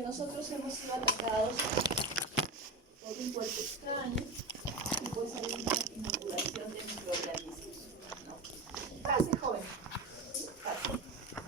que nosotros hemos sido atacados por un cuerpo extraño y pues hay una inoculación de microorganismos, ¿no? Pase, joven. Pase.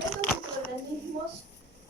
Estos microorganismos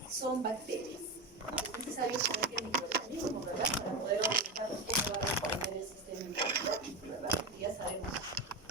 son bacterias, ¿no? Es necesario saber qué microorganismo, ¿verdad? Para poder orientarnos cómo va a responder el sistema inmunológico, ¿verdad? Porque ya sabemos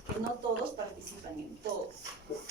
que no todos participan en todos.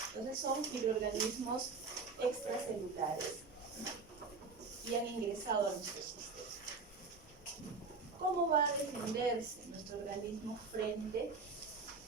Entonces son microorganismos extracelulares, ¿no? Y han ingresado a nuestro sistema. ¿Cómo va a defenderse nuestro organismo frente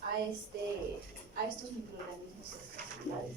a estos microorganismos extracelulares?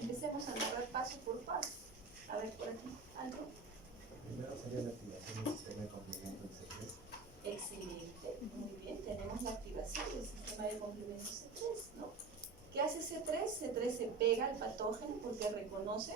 Empecemos a narrar paso por paso. A ver, por aquí, ¿algo? Primero sería la activación del sistema de complemento C3. Excelente, muy bien. Tenemos la activación del sistema de complemento C3, ¿no? ¿Qué hace C3? C3 se pega al patógeno porque reconoce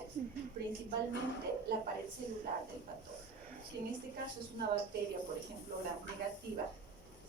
principalmente la pared celular del patógeno. Si en este caso es una bacteria, por ejemplo, gram negativa,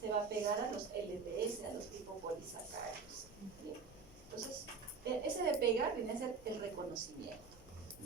se va a pegar a los LPS, a los tipo polisacáridos. ¿Bien? Entonces, ese de pegar viene a ser el reconocimiento,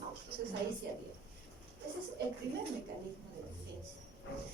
¿no? Entonces ahí se adhiere. Ese es el primer mecanismo de defensa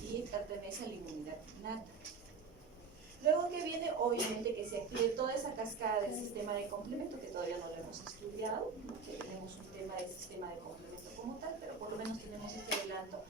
y pertenece a la inmunidad innata. Luego que viene, obviamente, que se active toda esa cascada del sistema de complemento, que todavía no lo hemos estudiado, que tenemos un tema del sistema de complemento como tal, pero por lo menos tenemos este adelanto.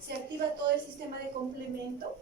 Se activa todo el sistema de complemento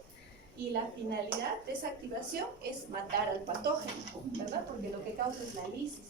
y la finalidad de esa activación es matar al patógeno, ¿verdad? Porque lo que causa es la lisis.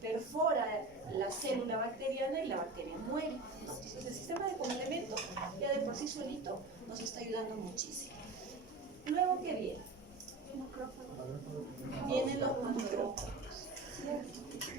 Perfora la célula bacteriana y la bacteria muere. Entonces el sistema de complemento ya de por sí solito nos está ayudando muchísimo. Luego, ¿qué viene? Vienen los macrófagos,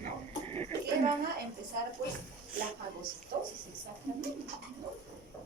¿no? Que van a empezar pues la fagocitosis, exactamente, ¿no?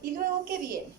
Y luego, ¿qué viene?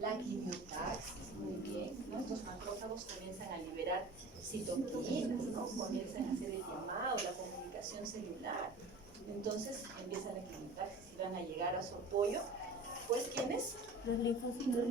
La quimiotaxis, muy bien, ¿no? Estos macrófagos comienzan a liberar citoquinas, ¿no? Comienzan a hacer el llamado, la comunicación celular. Entonces empieza la quimiotaxis y van a llegar a su apoyo, pues, ¿quiénes? Los linfocitos.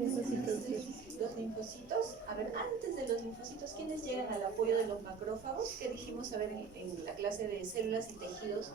Los linfocitos. A ver, antes de los linfocitos, ¿quiénes llegan al apoyo de los macrófagos? ¿Qué dijimos, a ver, en la clase de células y tejidos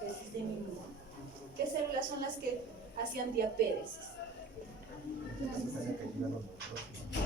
del sistema inmune? ¿Qué células son las que hacían diapéresis?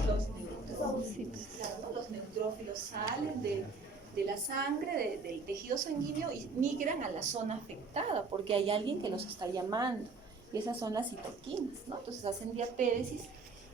Los neutrófilos. Claro, los neutrófilos salen de la sangre, del tejido sanguíneo y migran a la zona afectada porque hay alguien que los está llamando. Y esas son las citoquinas, ¿no? Entonces hacen diapéresis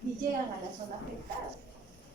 y llegan a la zona afectada.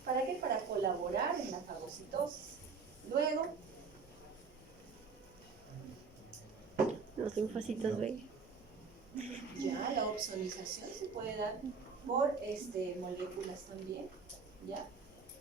¿Para qué? Para colaborar en la fagocitosis. Luego, Los linfocitos B. ya la opsonización se puede dar por moléculas también, ¿ya?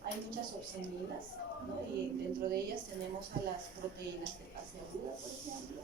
Hay muchas opsoninas, ¿no? Y dentro de ellas tenemos a las proteínas de fase aguda, por ejemplo.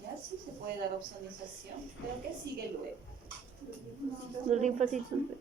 Ya sí se puede dar opsonización, pero ¿qué sigue luego? Los linfocitos B.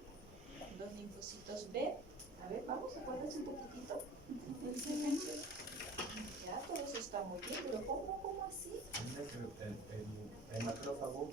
Los linfocitos B. A ver, vamos, acuérdense un poquitito. Ya, todo eso está muy bien, pero ¿cómo así? El macrófago,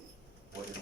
por el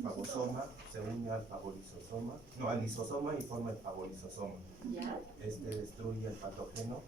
fagosoma, se une al fagolisosoma, no, al lisosoma y forma el fagolisosoma. Ya. Este destruye el patógeno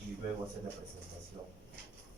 y luego hace la presentación.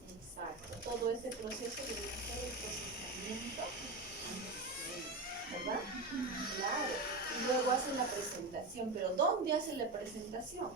Exacto, todo ese proceso de hacer el procesamiento, ¿verdad? Claro, y luego hacen la presentación, pero ¿dónde hacen la presentación?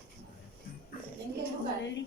¿En qué lugar? En el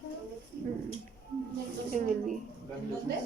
¿Dónde?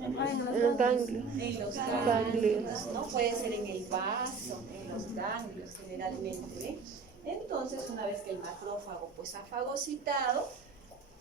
En los ganglios. En los ganglios, ¿no? Puede ser en el vaso, en los ganglios generalmente, ¿ven? Entonces, una vez que el macrófago pues ha fagocitado,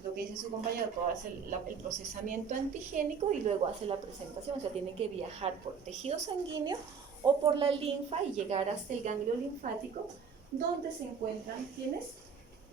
lo que dice su compañero, todo hace el procesamiento antigénico y luego hace la presentación, o sea, tiene que viajar por el tejido sanguíneo o por la linfa y llegar hasta el ganglio linfático, donde se encuentran, ¿quiénes?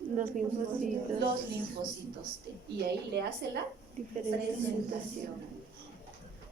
Los linfocitos. Los linfocitos T. Y ahí le hace la presentación.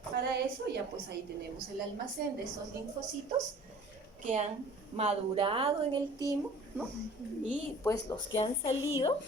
Para eso ya pues ahí tenemos el almacén de esos linfocitos que han madurado en el timo, ¿no? Y pues los que han salido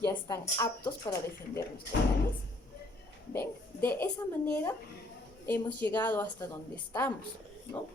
ya están aptos para defender nuestro organismo. ¿Ven? De esa manera hemos llegado hasta donde estamos, ¿no?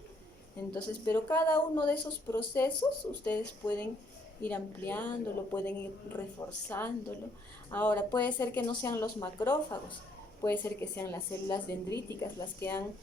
Entonces, pero cada uno de esos procesos ustedes pueden ir ampliándolo, pueden ir reforzándolo. Ahora, puede ser que no sean los macrófagos, puede ser que sean las células dendríticas las que han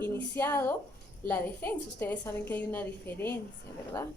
iniciado la defensa. Ustedes saben que hay una diferencia, ¿verdad?,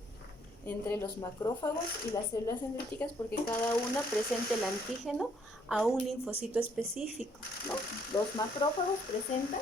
entre los macrófagos y las células dendríticas, porque cada una presenta el antígeno a un linfocito específico, ¿no? Los macrófagos presentan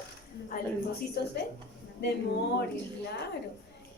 a linfocitos de memoria, claro,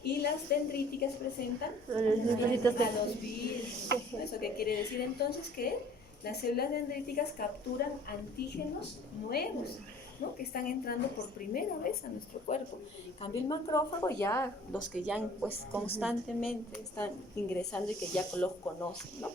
y las dendríticas presentan A los linfocitos de- a los virus. ¿Eso qué quiere decir entonces? Que las células dendríticas capturan antígenos nuevos, ¿no?, que están entrando por primera vez a nuestro cuerpo. En cambio, el macrófago, ya los que ya pues constantemente están ingresando y que ya los conocen, ¿no?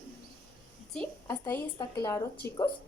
¿Sí? ¿Hasta ahí está claro, chicos?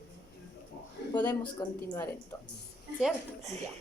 Podemos continuar entonces, ¿cierto? Ya.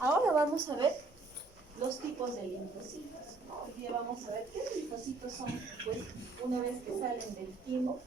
Ahora vamos a ver los tipos de linfocitos, ¿no? Hoy día vamos a ver qué linfocitos son, pues, una vez que salen del timo.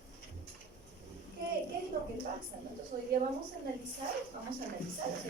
¿Qué es lo que pasa, ¿no? Entonces hoy día vamos a analizar, o sea,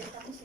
estamos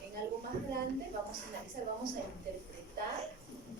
en algo más grande, vamos a analizar, vamos a interpretar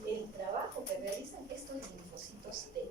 el trabajo que realizan estos linfocitos T,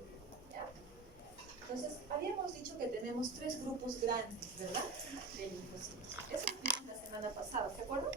¿ya? Entonces, habíamos dicho que tenemos 3 grupos grandes, ¿verdad?, de linfocitos. Eso lo vimos la semana pasada, ¿se acuerdan?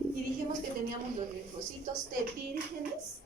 Y dijimos que teníamos los linfocitos T vírgenes,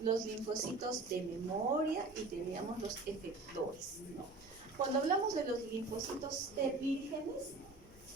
los linfocitos de memoria y teníamos los efectores, ¿no? Cuando hablamos de los linfocitos T vírgenes,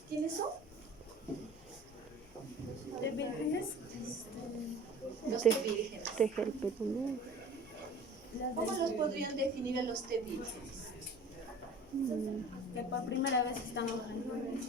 ¿quiénes son? ¿T vírgenes? Los T vírgenes. Tejerpetón. ¿Cómo los podrían definir a los T vírgenes? Que por primera vez estamos en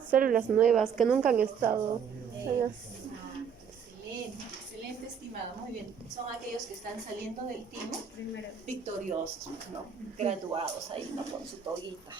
Células nuevas que nunca han estado. Excelente, excelente, estimado, muy bien. Son aquellos que están saliendo del timo victoriosos, ¿no? Graduados ahí, ¿no?, con su toguita,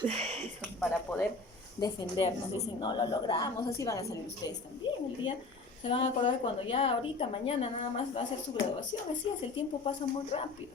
listos para poder defendernos. Dicen, no, lo logramos, así van a salir ustedes también. El día se van a acordar cuando ya ahorita, mañana nada más va a ser su graduación. Así es, el tiempo pasa muy rápido,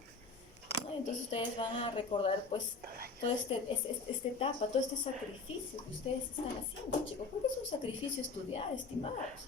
¿no? Entonces ustedes van a recordar pues toda esta etapa, todo este sacrificio que ustedes están haciendo, chicos, porque es un sacrificio estudiar, estimados.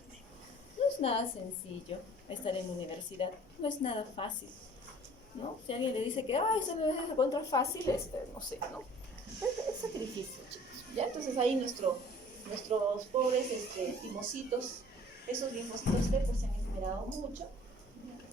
No es nada sencillo estar en la universidad, no es nada fácil, ¿no? Si alguien le dice que, ay, eso me va a encontrar fácil, no sé, ¿no? Es sacrificio, chicos, ¿ya? Entonces ahí nuestros pobres timocitos, esos linfocitos T, pues se han esmerado mucho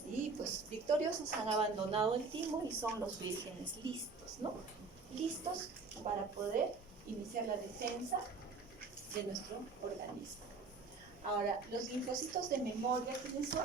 y pues victoriosos han abandonado el timo y son los vírgenes listos, ¿no? Listos para poder iniciar la defensa de nuestro organismo. Ahora, los linfocitos de memoria, ¿quiénes son?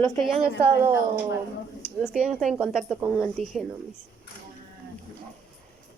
Los que ya han estado en contacto con un antígeno, mis.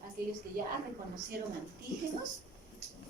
Aquellos que ya reconocieron antígenos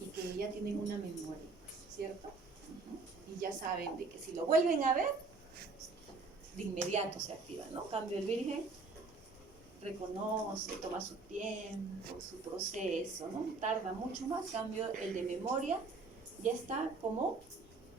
y que ya tienen una memoria, ¿cierto? Y ya saben de que si lo vuelven a ver, de inmediato se activa, ¿no? Cambio, el virgen reconoce, toma su tiempo, su proceso, ¿no? Tarda mucho más. Cambio, el de memoria ya está como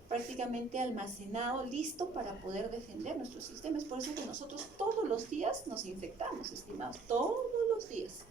prácticamente almacenado, listo para poder defender nuestro sistema. Es por eso que nosotros todos los días nos infectamos, estimados, todos los días.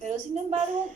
Pero sin embargo,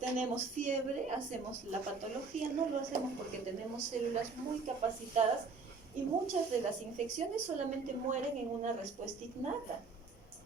tenemos fiebre, hacemos la patología, no lo hacemos porque tenemos células muy capacitadas y muchas de las infecciones solamente mueren en una respuesta innata.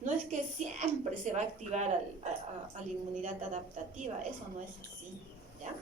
No es que siempre se va a activar a la inmunidad adaptativa, eso no es así, ¿ya?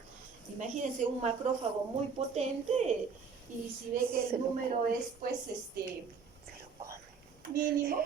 Imagínense un macrófago muy potente y si ve que el número es pues mínimo,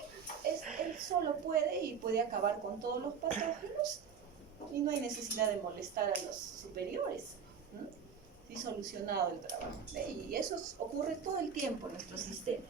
él solo puede acabar con todos los patógenos y no hay necesidad de molestar a los superiores, ¿no? Sí, solucionado el trabajo, ¿ve? Y eso ocurre todo el tiempo en nuestro sistema.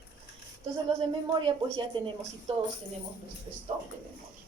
Entonces los de memoria pues ya tenemos, y todos tenemos nuestro stock de memoria,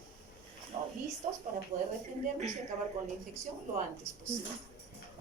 ¿no? Listos para poder defendernos y acabar con la infección lo antes posible.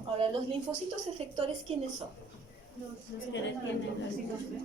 Ahora, los linfocitos efectores, ¿quiénes son? los que detienen los linfocitos.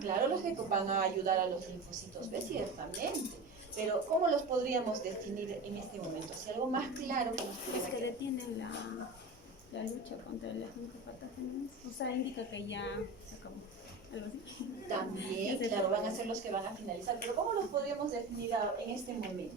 Claro, los que van a ayudar a los linfocitos B, ciertamente. Pero, ¿cómo los podríamos definir en este momento? Si algo más claro que nos Los pudiera que quedar. detienen la lucha contra las linfopatógenos. O sea, indica que ya se acabó. Algo así. También, claro, van a ser los que van a finalizar. Pero, ¿cómo los podríamos definir en este momento?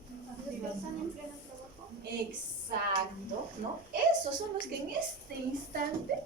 Exacto, ¿no? Esos son los que en este instante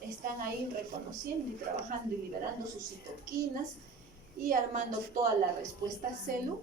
están ahí reconociendo y trabajando y liberando sus citoquinas y armando toda la respuesta celular.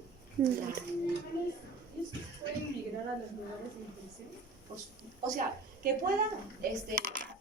¿Pueden migrar a los lugares de infección? Por supuesto. O sea, que puedan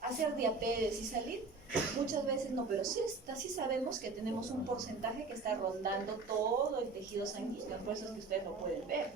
hacer diapedes y salir, muchas veces no, pero sí sabemos que tenemos un porcentaje que está rondando todo el tejido sanguíneo, por eso es que ustedes lo pueden ver.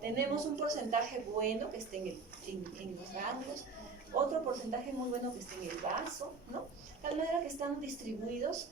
Tenemos un porcentaje bueno que esté en los ganglios, otro porcentaje muy bueno que esté en el vaso, ¿no? De tal manera que están distribuidos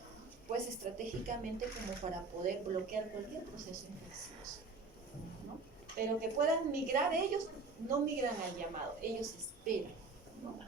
pues estratégicamente como para poder bloquear cualquier proceso infeccioso, ¿no? Pero que puedan migrar, ellos no migran al llamado, ellos esperan, ¿no?,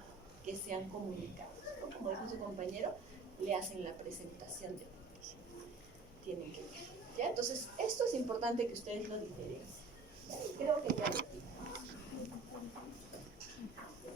que sean comunicados, ¿no? Como dijo su compañero, le hacen la presentación del antígeno. Tienen que ver, ¿ya? Entonces, esto es importante que ustedes lo diferencien, ¿ya? Y creo que ya lo tienen.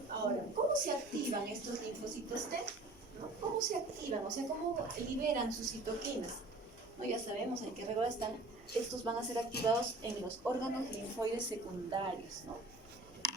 Ahora, ¿cómo se activan estos linfocitos T? ¿No? ¿Cómo se activan? O sea, ¿cómo liberan sus citoquinas? No, ya sabemos, hay que recordar, estos van a ser activados en los órganos linfoides secundarios, ¿no?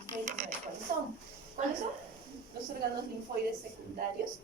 Ustedes saben cuáles son. ¿Cuáles son los órganos linfoides secundarios?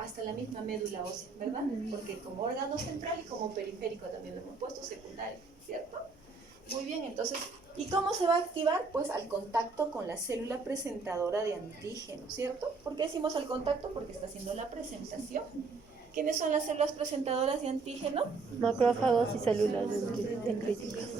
Hasta la misma médula ósea, ¿verdad? Porque como órgano central y como periférico también lo hemos puesto secundario, ¿cierto? Muy bien, entonces, ¿y cómo se va a activar? Pues al contacto con la célula presentadora de antígeno, ¿cierto? ¿Por qué decimos al contacto? Porque está haciendo la presentación. ¿Quiénes son las células presentadoras de antígeno? Macrófagos y células dendríticas.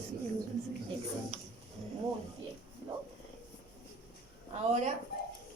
Excelente. Muy bien, ¿no? Ahora,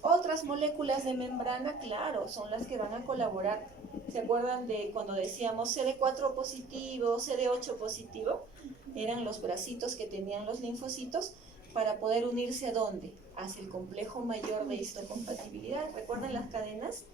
otras moléculas de membrana, claro, son las que van a colaborar. ¿Se acuerdan de cuando decíamos CD4 positivo, CD8 positivo? Eran los bracitos que tenían los linfocitos para poder unirse ¿a dónde? Hacia el complejo mayor de histocompatibilidad. ¿Recuerdan las cadenas?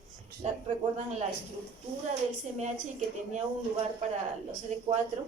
¿Recuerdan la estructura del CMH y que tenía un lugar para los CD4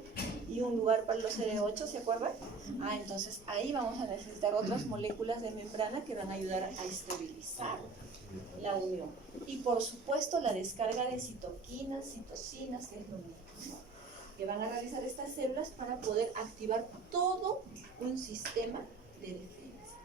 y un lugar para los CD8? ¿Se acuerdan? Entonces ahí vamos a necesitar otras moléculas de membrana que van a ayudar a estabilizar la unión. Y por supuesto la descarga de citoquinas, citocinas, que es lo mismo, ¿no?, que van a realizar estas células para poder activar todo un sistema de defensa,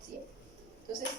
¿sí? Entonces,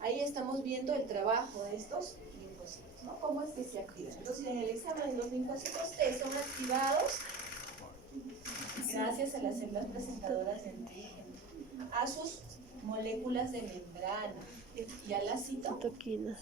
ahí estamos viendo el trabajo de estos linfocitos, ¿no? ¿Cómo es que se activan? Entonces, en el examen los linfocitos T son activados gracias a las células presentadoras de antígeno, a sus moléculas de membrana y a las Citoquinas.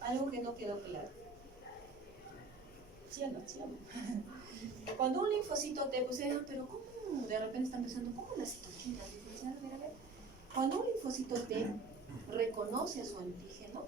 Algo que no quedó claro. ¿Sí o no? ¿Sí o no? Cuando un linfocito T, pues pero ¿cómo? De repente están pensando, ¿cómo las citoquinas? Dicen, a ver. Cuando un linfocito T reconoce a su antígeno,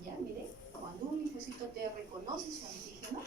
ya mire, cuando un linfocito T reconoce su antígeno,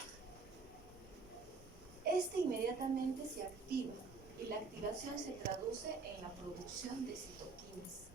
este inmediatamente se activa y la activación se traduce en la producción de citoquinas.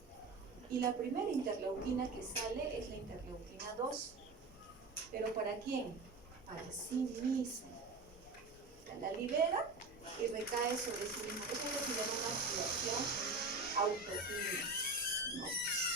Y la primera interleuquina que sale es la interleuquina 2. ¿Pero para quién? Para sí misma. La libera y recae sobre sí misma. Eso es lo que se llama una activación autoquímica, ¿no?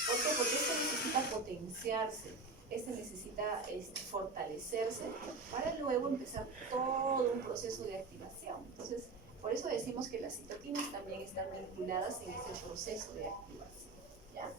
¿Por qué? Porque este necesita potenciarse, este necesita fortalecerse para luego empezar todo un proceso de activación. Entonces, por eso decimos que las citoquinas también están vinculadas en ese proceso de activación, ¿ya?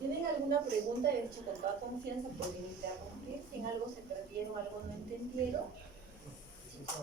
¿Tienen alguna pregunta? De hecho, con toda confianza pueden interrumpir. Si en algo se perdieron, algo no entendieron.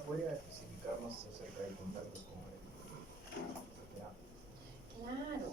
¿Podría especificarnos acerca de contactos con Claro,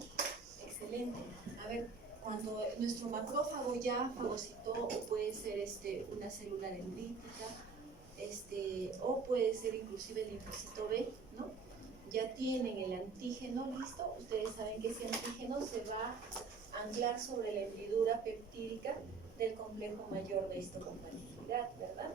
excelente. A ver, cuando nuestro macrófago ya fagocitó, o puede ser una célula dendrítica, o puede ser inclusive el linfocito B, ¿no? Ya tienen el antígeno listo. Ustedes saben que ese antígeno se va a anclar sobre la hendidura peptídica del complejo mayor de histocompatibilidad, ¿verdad?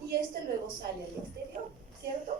Y luego sale al exterior, ¿cierto?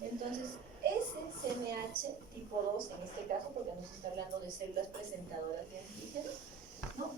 Entonces, ese CMH tipo 2, en este caso, porque nos está hablando de células presentadoras de antígeno, ¿no?,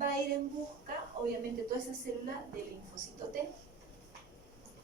va a ir en busca, obviamente, toda esa célula del linfocito T.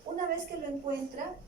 Una vez que lo encuentra,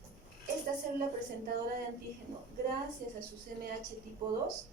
esta célula presentadora de antígeno, gracias a su CMH tipo 2,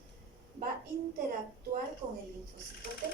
va a interactuar con el linfocito T.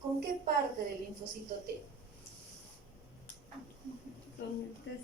¿Con qué parte del linfocito T?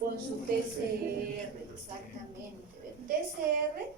Con su TCR, exactamente. TCR,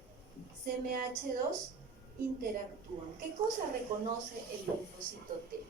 CMH2 interactúan. ¿Qué cosa reconoce el linfocito T?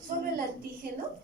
Solo el antígeno,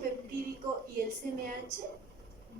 peptídico y el CMH,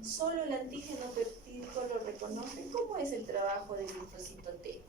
solo el antígeno peptídico lo reconocen. ¿Cómo es el trabajo del linfocito T?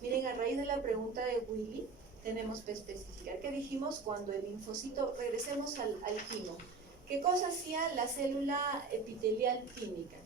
Miren, a raíz de la pregunta de Willy, tenemos que especificar. ¿Qué dijimos cuando el linfocito, regresemos al timo? ¿Qué cosa hacía la célula epitelial tímica?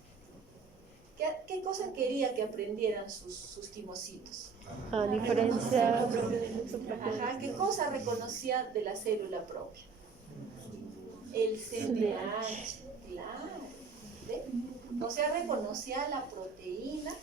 ¿Qué cosa quería que aprendieran sus timocitos? A diferencia. Ajá, ¿qué cosa reconocía de la célula propia? El CMH, claro. ¿Ve? O sea, reconocía la proteína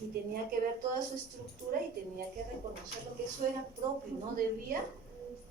y tenía que ver toda su estructura y tenía que reconocer lo que eso era propio, no debía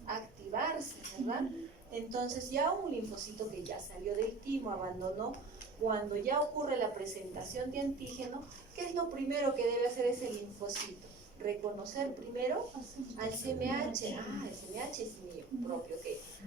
activarse, ¿verdad? Entonces ya un linfocito que ya salió del timo, abandonó, cuando ya ocurre la presentación de antígeno, ¿qué es lo primero que debe hacer ese linfocito? Reconocer primero al CMH. Ah, el CMH es mío, propio, ok.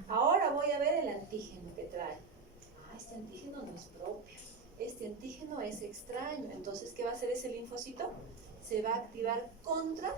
Ahora voy a ver el antígeno que trae. Ah, este antígeno no es propio. Este antígeno es extraño. Entonces, ¿qué va a hacer ese linfocito? Se va a activar contra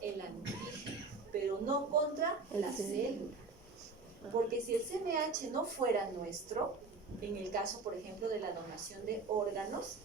el antígeno, pero no contra la célula. Porque si el CMH no fuera nuestro, en el caso, por ejemplo, de la donación de órganos,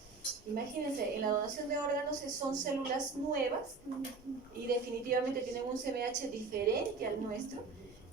imagínense, en la donación de órganos son células nuevas y definitivamente tienen un CMH diferente al nuestro.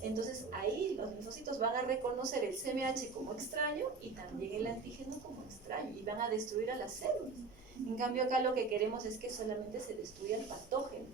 Entonces ahí los linfocitos van a reconocer el CMH como extraño y también el antígeno como extraño y van a destruir a las células. En cambio acá lo que queremos es que solamente se destruya el patógeno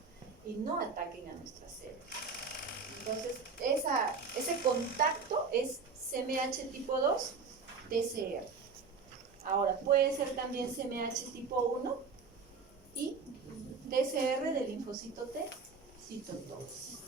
y no ataquen a nuestras células. Entonces ese contacto es CMH tipo 2, TCR. Ahora puede ser también CMH tipo 1 y TCR del linfocito T, citotoxina.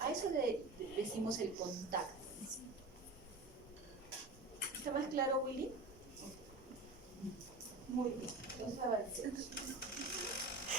A eso le decimos el contacto. ¿Está más claro, Willy? Muy bien, entonces avancemos.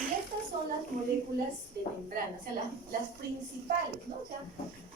Y estas son las moléculas de membrana, o sea, las principales, ¿no? O sea,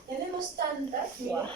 tenemos tantas, miren,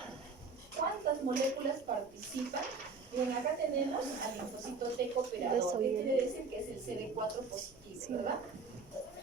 ¿cuántas moléculas participan? Miren, acá tenemos al linfocito T cooperador, que quiere decir que es el CD4 positivo, ¿verdad?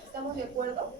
¿Estamos de acuerdo?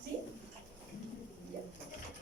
¿Sí?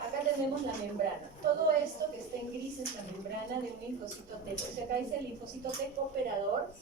Acá tenemos la membrana. Todo esto que está en gris es la membrana de un linfocito T. Entonces acá dice el linfocito T cooperador,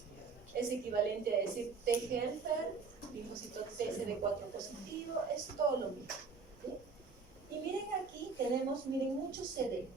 es equivalente a decir T helper, linfocito T CD4 positivo, es todo lo mismo. ¿Sí? Y miren aquí tenemos, miren, mucho CD.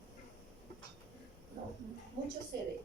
¿No? Mucho CD.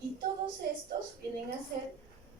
Y todos estos vienen a ser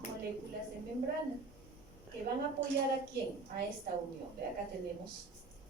moléculas de membrana que van a apoyar a quién, a esta unión. ¿Ve? Acá tenemos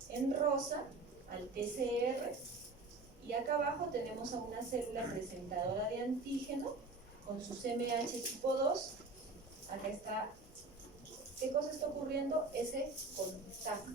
en rosa al TCR y acá abajo tenemos a una célula presentadora de antígeno con su CMH tipo 2. Acá está, ¿qué cosa está ocurriendo? Ese contacto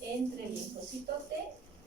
entre el linfocito T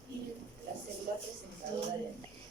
y la célula presentadora de antígeno.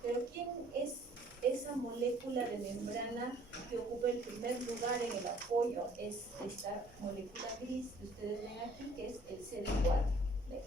Pero ¿quién es esa molécula de membrana que ocupa el primer lugar en el apoyo? Es esta molécula gris que ustedes ven aquí, que es el CD4. ¿Ven?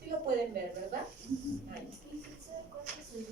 Sí lo pueden ver, ¿verdad? Ahí. Exacto. Así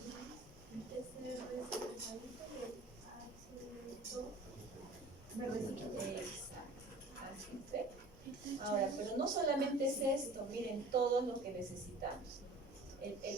es. Ahora, pero no solamente es esto, miren todo lo que necesitamos.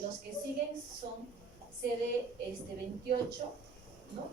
Los que siguen son CD28, ¿no?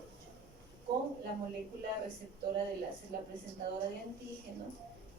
Con la molécula receptora de la célula presentadora de antígeno,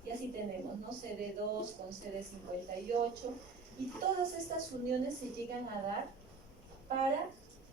y así tenemos, ¿no? CD2 con CD58, y todas estas uniones se llegan a dar para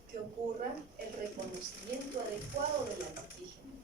que ocurra el reconocimiento adecuado del antígeno,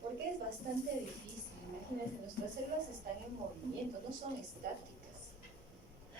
porque es bastante difícil. Imagínense, nuestras células están en movimiento, no son estáticas.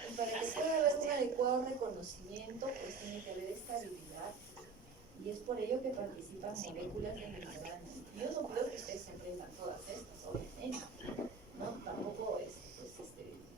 Y para que pueda haber un adecuado reconocimiento, pues tiene que haber estabilidad. Y es por ello que participan moléculas de membrana. Yo no creo que ustedes se aprendan todas estas, obviamente. ¿No? Tampoco es, pues,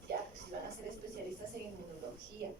ya, si van a ser especialistas en inmunología,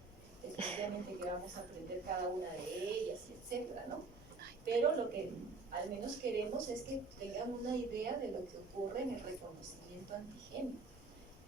definitivamente que vamos a aprender cada una de ellas, etcétera, ¿no? Pero lo que al menos queremos es que tengan una idea de lo que ocurre en el reconocimiento antigénico.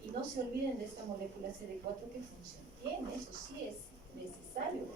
Y no se olviden de esta molécula CD4 que función tiene, eso sí es necesario.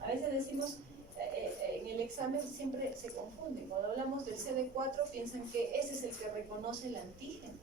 A veces decimos, En el examen siempre se confunden. Cuando hablamos del CD4 piensan que ese es el que reconoce el antígeno.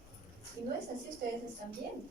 Y no es así, ustedes están viendo.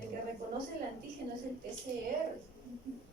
El que reconoce el antígeno es el TCR,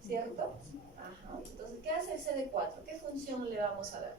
¿cierto? Ajá. Entonces, ¿qué hace el CD4? ¿Qué función le vamos a dar?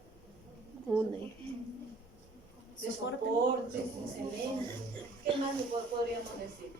Une. De soporte, excelente. ¿Qué más le podríamos decir?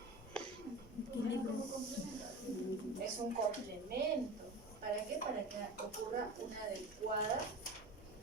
Es un complemento. ¿Para qué? Para que ocurra una adecuada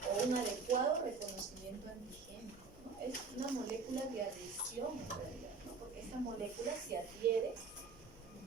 o un adecuado reconocimiento antigénico, ¿no? Es una molécula de adhesión en realidad, ¿no? Porque esta molécula se adhiere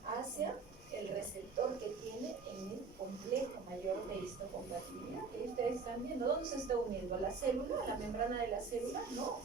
hacia el receptor que tiene en el complejo mayor de histocompatibilidad. Y ustedes están viendo, ¿dónde se está uniendo? ¿A la célula? ¿A la membrana de la célula? No,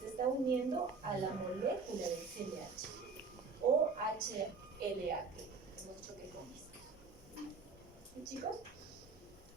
se está uniendo a la molécula del CLH o HLA, que hemos dicho que con esto. ¿Sí, chicos?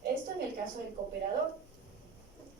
Esto en el caso del cooperador.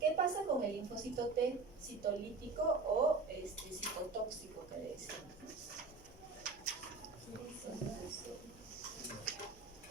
¿Qué pasa con el linfocito T citolítico o citotóxico que le decimos?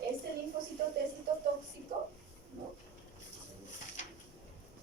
Este linfocito T citotóxico, ¿no?,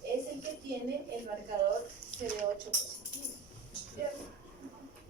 es el que tiene el marcador CD8 positivo, ¿cierto?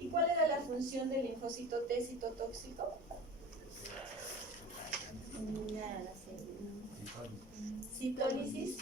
¿Y cuál era la función del linfocito T citotóxico? Citólisis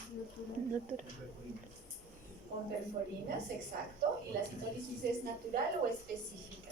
con perforinas, exacto. ¿Y la citólisis es natural o específica?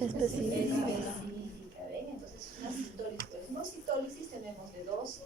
Específica. Específica, ¿ven? Entonces es una citólisis. Pues no citólisis tenemos de dos,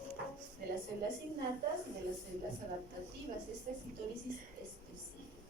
de las células innatas y de las células adaptativas. Esta es citólisis específica.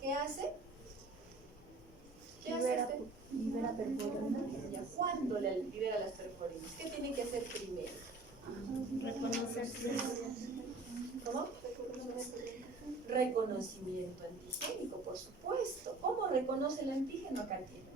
¿Qué hace? ¿Qué hace este? Libera perforinas. Ya, ¿cuándo libera las perforinas? ¿Qué tiene que hacer primero? Reconocer células. ¿Cómo? Reconocimiento antigénico, por supuesto. ¿Cómo reconoce el antígeno? Acá tienen.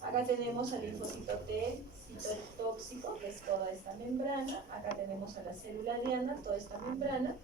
Acá tenemos al linfocito T citotóxico, que es toda esta membrana. Acá tenemos a la célula diana, toda esta membrana.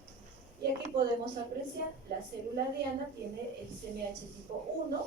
Y aquí podemos apreciar, la célula diana tiene el CMH tipo 1,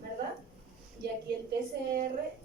¿verdad? Y aquí el TCR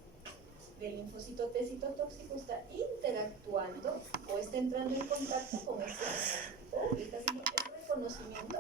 del linfocito T citotóxico está interactuando o está entrando en contacto con este linfocito y está haciendo el reconocimiento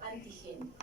antigénico.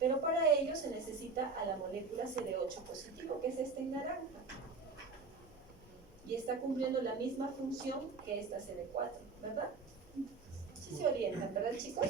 Pero para ello se necesita a la molécula CD8 positivo, que es esta en naranja. Y está cumpliendo la misma función que esta CD4, ¿verdad? Sí se orientan, ¿verdad, chicos?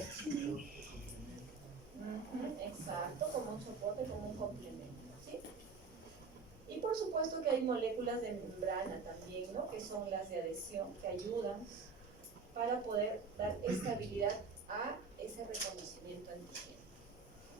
Exacto, como un soporte, como un complemento, ¿sí? Y por supuesto que hay moléculas de membrana también, ¿no?, que son las de adhesión, que ayudan para poder dar estabilidad a ese reconocimiento antigénico.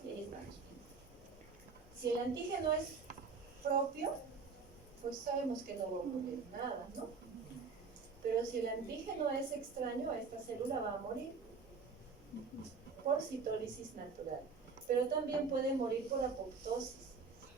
Y ahí estamos. Si el antígeno es propio, pues sabemos que no va a ocurrir nada, ¿no? Pero si el antígeno es extraño, esta célula va a morir por citólisis natural. Pero también puede morir por apoptosis,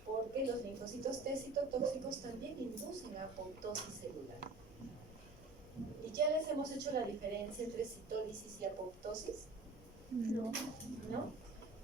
porque los linfocitos T citotóxicos también inducen a apoptosis celular. ¿Y ya les hemos hecho la diferencia entre citólisis y apoptosis? No. ¿No?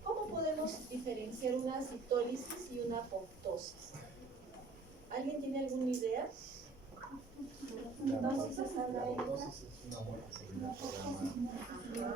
¿Cómo podemos diferenciar una citólisis y una apoptosis? ¿Alguien tiene alguna idea? La Entonces, apoptosis es una muerte celular programada,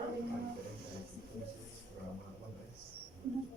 a diferencia de citosis programada, bueno, es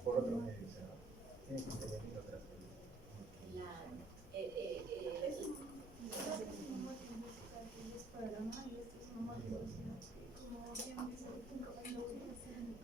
por otro medio, o sea, tiene que intervenir otras células.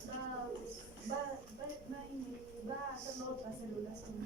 Claro. Va a hacerlo otras células como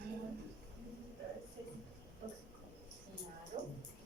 Claro,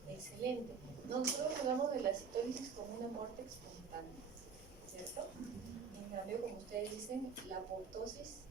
excelente. Nosotros hablamos de la citólisis como una muerte espontánea, ¿cierto? En cambio, como ustedes dicen, la apoptosis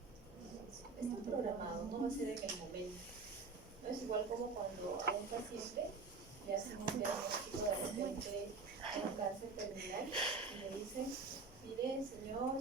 está programado, no va a ser en el momento. No es igual como cuando a un paciente le hacen un diagnóstico de repente de un cáncer terminal y le dicen, mire, señora,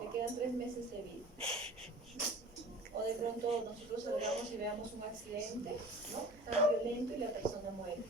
le quedan 3 meses de vida. O de pronto nosotros salgamos y veamos un accidente, ¿no?, tan violento y la persona muere.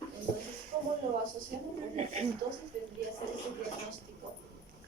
Entonces, ¿cómo lo asociamos? Pues la apoptosis vendría a ser ese diagnóstico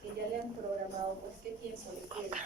que ya le han programado, pues qué tiempo le queda.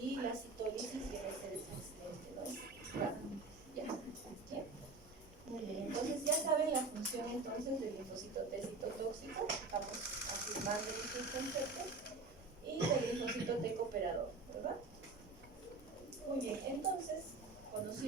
Y la citólisis viene a ser ese accidente, ¿no? Claro. ¿Ya? ¿Bien? Muy bien. Entonces ya saben la función entonces del linfocito T citotóxico.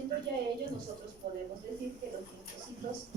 sabiendo ya ello, nosotros podemos decir que los linfocitos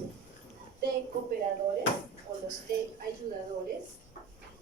T cooperadores o los T ayudadores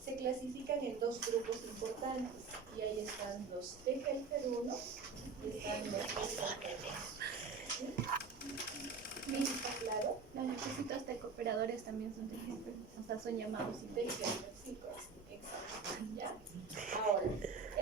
se clasifican en dos grupos importantes, y ahí están los T helper 1 y están los T helper 2. ¿Sí? ¿Está claro? Los linfocitos de cooperadores también son de ejemplo, o sea, son llamados T helper, sí, exacto. ¿Ya? Ahora,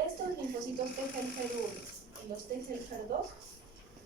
estos linfocitos T helper 1 y los T helper 2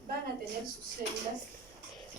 van a tener sus células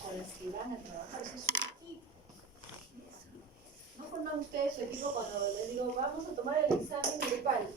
con las que van a trabajar, ese es su equipo. ¿No forman ustedes su equipo cuando les digo, vamos a tomar el examen grupal?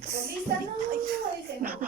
¿Están listas? No, dicen no.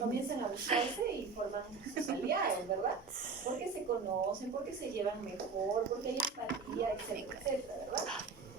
Comienzan a buscarse y forman sus aliados, ¿verdad? Porque se conocen, porque se llevan mejor, porque hay empatía, etcétera, etcétera, ¿verdad?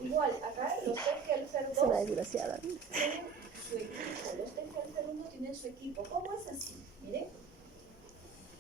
Igual, acá los T helper Es una 2 desgraciada. tienen su equipo, los T helper 1 tienen su equipo. ¿Cómo es así? Miren,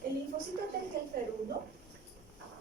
el linfocito T helper 1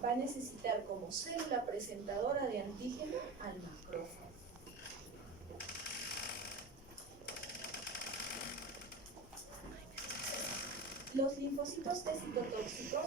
va a necesitar como célula presentadora de antígeno al macrófago. Los linfocitos T citotóxicos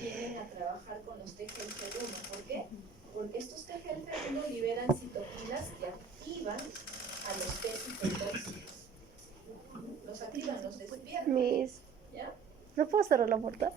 vienen a trabajar con los T helper 1. ¿Por qué? Porque estos T helper 1 liberan citoquinas que activan a los T citotóxicos. Los activan, los despiertan. Miss, ¿Ya? ¿no puedo cerrar la puerta?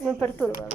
Me perturba.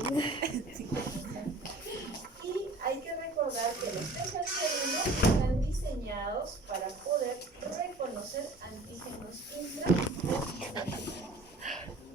Y hay que recordar que los T helper 1 están diseñados para poder reconocer antígenos intracelulares.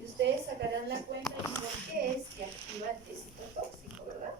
Y ustedes sacarán la cuenta de por qué es que activa el T citotóxico, ¿verdad?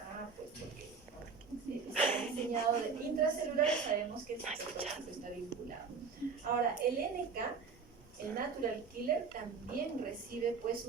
Ah, pues porque está diseñado de intracelular, sabemos que el citotóxico está vinculado. Ahora, el NK, el Natural Killer, también recibe pues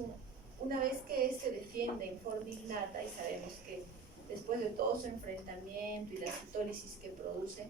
una vez que se defiende en forma innata, y sabemos que después de todo su enfrentamiento y la citólisis que produce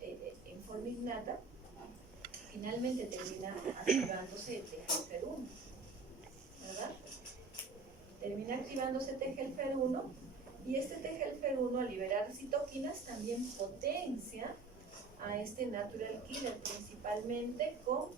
en forma innata, finalmente termina activándose el T helper 1, ¿verdad? Termina activándose T helper 1, y este T helper 1 al liberar citoquinas también potencia a este Natural Killer, principalmente con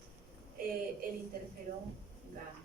el interferón gamma.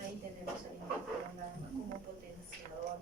Ahí tenemos el interferón gamma como potenciador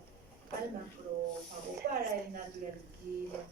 al macrófago para el Natural Killer.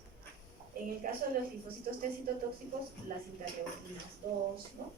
En el caso de los linfocitos T citotóxicos, las interleuquinas 2, ¿no?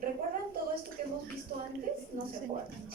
¿Recuerdan todo esto que hemos visto antes? No se acuerdan.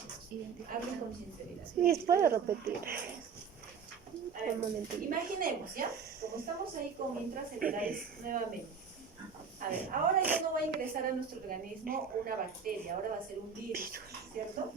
Hablen con sinceridad. Miss, ¿puedo repetir? A ver, Un momento. imaginemos, ¿ya? Como estamos ahí con intracelulares nuevamente. A ver, ahora ya no va a ingresar a nuestro organismo una bacteria, ahora va a ser un virus, ¿cierto?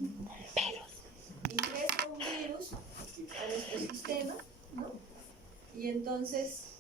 Ingresa un virus a nuestro sistema, ¿no? Y entonces,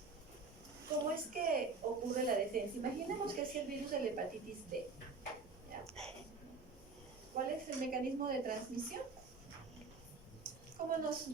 ¿cómo es que ocurre la defensa? Imaginemos que es el virus de la hepatitis B. ¿Ya? ¿Cuál es el mecanismo de transmisión? ¿Cómo nos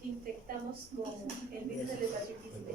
infectamos con el virus de la hepatitis B?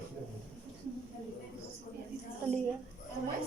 Olivia. ¿Cómo es?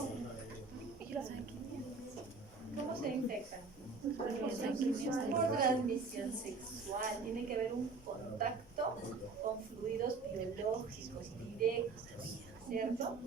¿Cómo se infectan? Por transmisión sexual. Tiene que haber un contacto con fluidos biológicos directos, ¿cierto?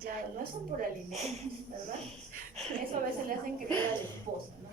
Claro, no son por alimentos, ¿verdad? Eso a veces le hacen creer a la esposa, ¿no?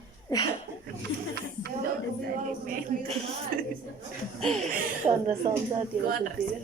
Con razón, no tiene sentido.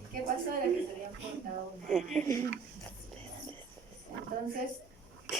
¿Y qué pasó? Era que se habían portado mal. Entonces,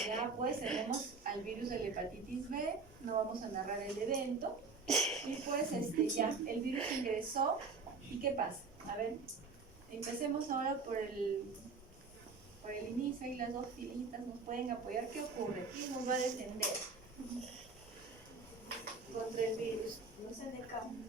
ya pues tenemos al virus de la hepatitis B, no vamos a narrar el evento, y pues ya, el virus ingresó, ¿y qué pasa? A ver, empecemos ahora por el inicio, y las dos filitas nos pueden apoyar. ¿Qué ocurre? ¿Quién nos va a defender contra el virus? No sé de campo.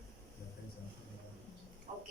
Ok,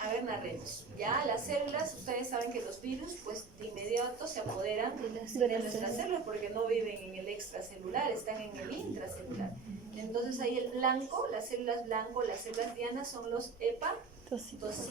a ver, narremos. Ya, las células, ustedes saben que los virus, pues de inmediato se apoderan de nuestras células porque no viven en el extracelular, están en el intracelular. Entonces ahí el blanco, las células blanco, las células dianas son los hepatocitos,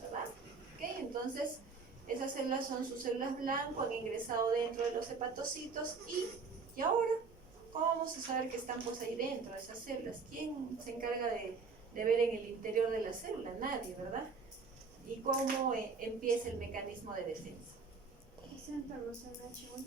¿verdad? Ok, entonces esas células son sus células blanco, han ingresado dentro de los hepatocitos y ahora, ¿cómo vamos a saber que están pues ahí dentro de esas células? ¿Quién se encarga de ver en el interior de la célula? Nadie, ¿verdad? ¿Y cómo empieza el mecanismo de defensa? ¿Esa información H1?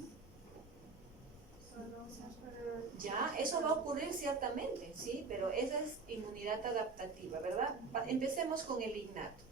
¿no? O sea, Ya, eso va a ocurrir ciertamente, ¿sí? Pero esa es inmunidad adaptativa, ¿verdad? Empecemos con el innato.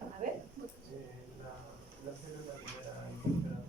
A ver. La célula libera infiltrado.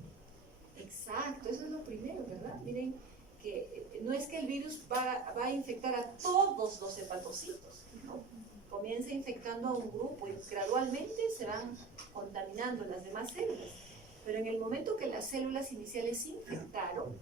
Exacto, eso es lo primero, ¿verdad? Miren que no es que el virus va a infectar a todos los hepatocitos, ¿no? Comienza infectando a un grupo y gradualmente se van contaminando las demás células. Pero en el momento que las células iniciales se infectaron,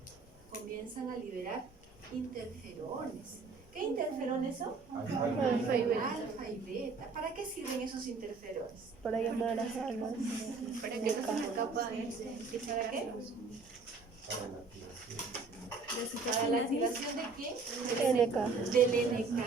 comienzan a liberar interferones. ¿Qué interferones son? Alfa y beta. Alfa y beta. ¿Para qué sirven esos interferones? Para llamar a las Para que no se me escapa ¿Para qué? Para la activación ¿Para la activación de quién? NK. Del NK,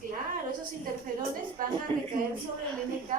claro. Esos interferones van a recaer sobre el NK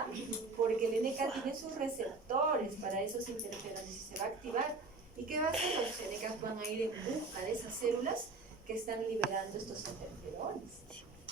porque el NK tiene sus receptores para esos interferones y se va a activar. ¿Y qué va a hacer? Los NK van a ir en busca de esas células que están liberando estos interferones.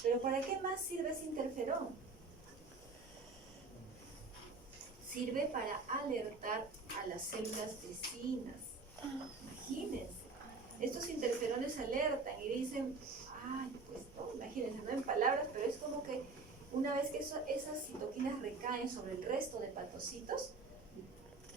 ¿Pero para qué más sirve ese interferón? Sirve para alertar a las células vecinas. Imagínense. Estos interferones alertan y dicen, ay, pues no, imagínense, no en palabras, pero es como que una vez que esas citoquinas recaen sobre el resto de hepatocitos,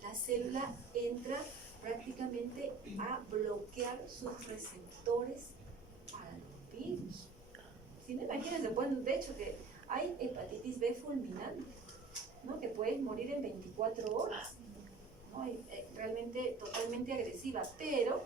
la célula entra prácticamente a bloquear sus receptores para los virus. ¿Sí? Imagínense, pues, de hecho, que hay hepatitis B fulminante, ¿no? Que puedes morir en 24 horas, ¿no? Realmente totalmente agresiva, pero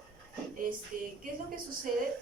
¿qué es lo que sucede?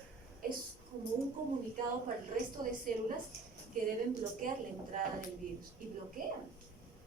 Es como un comunicado para el resto de células que deben bloquear la entrada del virus, y bloquean,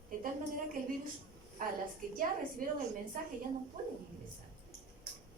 de tal manera que el virus, a las que ya recibieron el mensaje, ya no pueden ingresar.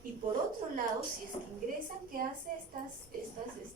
Y por otro lado, si es que ingresan, ¿qué hace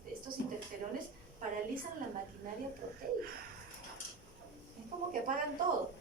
estos interferones? Paralizan la maquinaria proteica. Es como que apagan todo.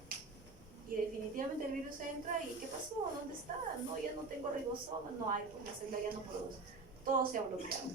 Y definitivamente el virus entra y ¿qué pasó? ¿Dónde está? No, ya no tengo ribosomas, no hay, pues la célula ya no produce. Todo se ha bloqueado,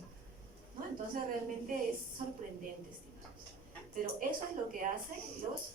¿no? Entonces realmente es sorprendente, estimados. Pero eso es lo que hacen los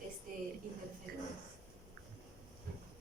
interferones.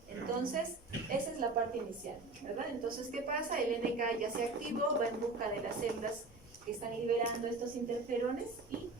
Entonces, esa es la parte inicial, ¿verdad? Entonces, ¿qué pasa? El NK ya se activó, va en busca de las células que están liberando estos interferones y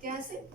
¿qué hace?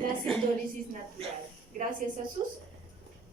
La citólisis natural, gracias a sus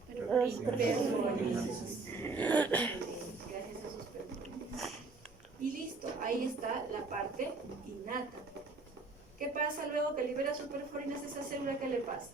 perforinas. Gracias a sus perforinas. Y listo, ahí está la parte innata. ¿Qué pasa luego que libera sus perforinas esa célula? ¿Qué le pasa?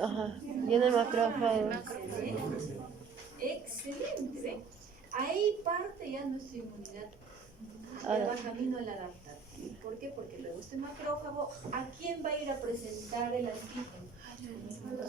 Ajá. Viene el macrófago. Excelente. Excelente. ¿Ven? Ahí parte ya nuestra inmunidad. Ya va camino al adaptativo. ¿Por qué? Porque luego este macrófago, ¿a quién va a ir a presentar el antígeno?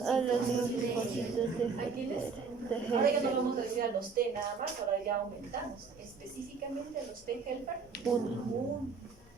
A los linfocitos de ¿A quiénes? T. Ahora ya no vamos a decir a los T nada más, ahora ya aumentamos. Específicamente a los T helper 1.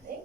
¿Ven?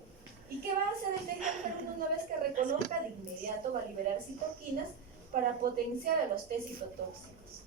¿Y qué va a hacer el T helper 1 una vez que reconozca? De inmediato va a liberar citoquinas para potenciar a los T citotóxicos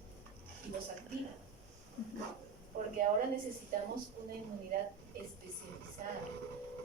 y los activa. Porque ahora necesitamos una inmunidad especializada.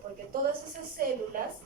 Porque todas esas células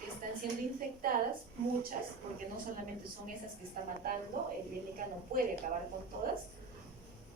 que están siendo infectadas, muchas, porque no solamente son esas que está matando, el NK no puede acabar con todas,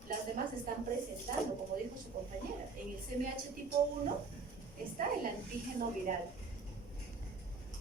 las demás están presentando, como dijo su compañera, en el CMH tipo 1 está el antígeno viral.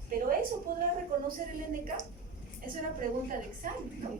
¿Pero eso podrá reconocer el NK? Es una pregunta de examen, ¿no?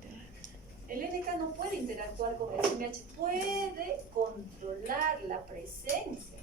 El NK no puede interactuar con el CMH, puede controlar la presencia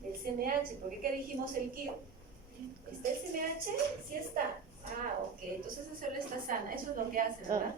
del CMH, porque ¿qué dijimos el KIR? ¿Está el CMH? Sí está. Ah, ok, entonces esa célula está sana, eso es lo que hace, ¿verdad?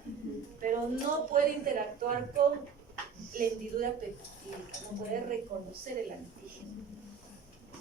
Pero no puede interactuar con la hendidura peptídica, no puede reconocer el antígeno.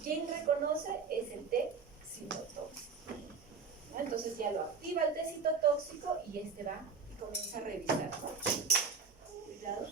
¿Quién reconoce? Es el T citotóxico. ¿No? Entonces ya lo activa el T citotóxico y va y comienza a revisar. Cuidado.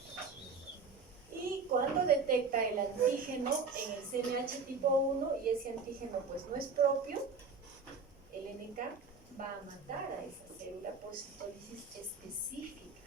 Y cuando detecta el antígeno en el CMH tipo 1 y ese antígeno pues no es propio, el NK va a matar a esa célula por citólisis específica.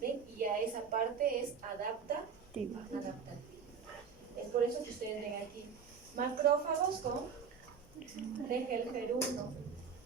¿Ven? Y a esa parte es adaptativa. Es por eso que ustedes ven aquí macrófagos con T helper 1.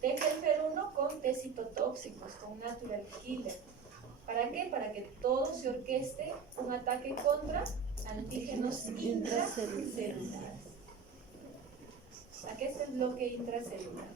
T TGFR1 con T citotóxicos, con natural killer. ¿Para qué? Para que todo se orqueste un ataque contra antígenos intracelulares. Aquí está el bloque intracelular.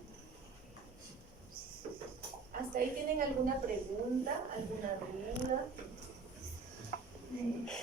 ¿Hasta ahí tienen alguna pregunta, alguna duda?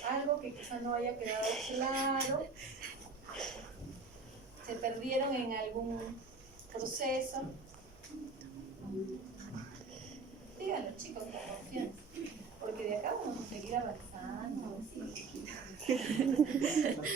Algo que quizá no haya quedado claro. ¿Se perdieron en algún proceso? Díganlo, chicos, con confianza. Porque de acá vamos a seguir avanzando. ¿Sí? Los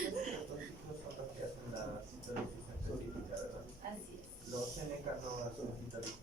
citocitos son los que hacen la citólisis específica, ¿verdad? Así es. Los NK no hacen citólisis específica.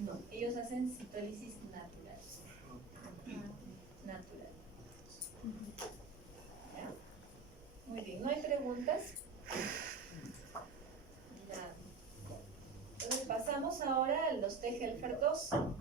No, ellos hacen citólisis natural. Natural. ¿Ya? Muy bien, ¿no hay preguntas? Nada. Entonces pasamos ahora a los TGFR2.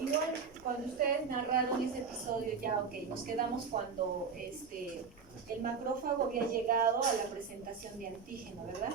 Igual, cuando ustedes narraron ese episodio, ya ok, nos quedamos cuando el macrófago había llegado a la presentación de antígeno, ¿verdad?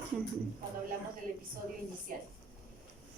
Cuando hablamos del episodio inicial.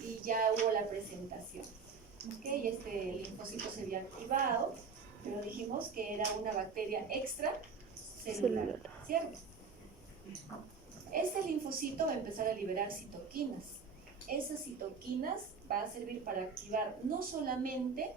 Y ya hubo la presentación. Ok, el linfocito se había activado, pero dijimos que era una bacteria extracelular, ¿cierto? Este linfocito va a empezar a liberar citoquinas. Esas citoquinas va a servir para activar no solamente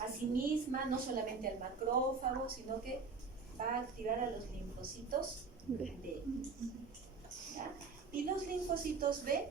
a sí misma, no solamente al macrófago, sino que va a activar a los linfocitos B. ¿Ya? Y los linfocitos B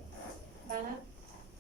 van a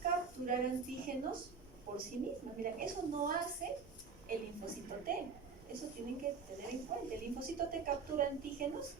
capturar antígenos por sí mismos. Miren, eso no hace el linfocito T. Eso tienen que tener en cuenta. El linfocito T captura antígenos,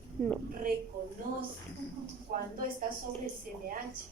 reconoce cuando está sobre el CDH.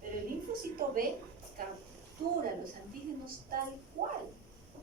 Pero el linfocito B captura los antígenos tal cual.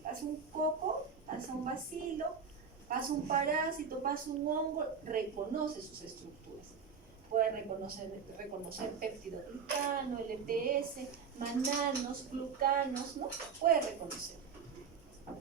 Pasa un coco, pasa un bacilo, pasa un parásito, pasa un hongo, reconoce sus estructuras. Puede reconocer péptidoglicano, LPS, mananos, glucanos, ¿no? Puede reconocer.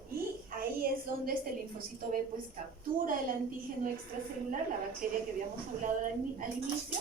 Y ahí es donde este linfocito B pues captura el antígeno extracelular, la bacteria que habíamos hablado al inicio.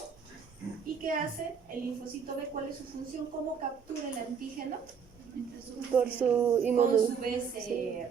¿Y qué hace el linfocito B? ¿Cuál es su función? ¿Cómo captura el antígeno? Por su Con su BCR. Sí.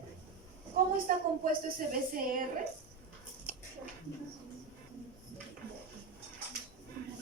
¿Cómo está compuesto ese BCR?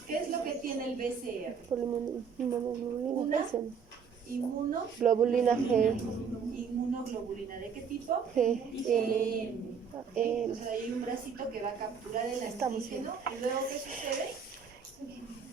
¿Qué es lo que tiene el BCR? Globulina G. Inmunoglobulina. ¿De qué tipo? G. Entonces hay un bracito que va a capturar el antígeno. ¿Y luego qué sucede?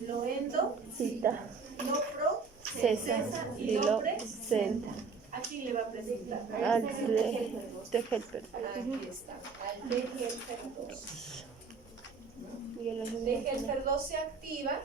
Lo endo, Cita. lo pro, Cesa. y lo pre. Centa. Aquí le va a presentar. Al TGFR. Aquí está. Al TGFR2. TGFR2 se activa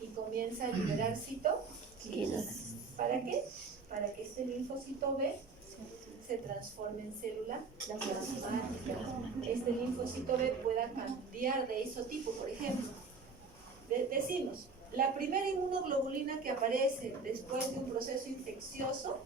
y comienza a liberar citoquinas. ¿Para qué? Para que este linfocito B se transforme en célula plasmática. Este linfocito B pueda cambiar de isotipo, por ejemplo. Decimos, la primera inmunoglobulina que aparece después de un proceso infeccioso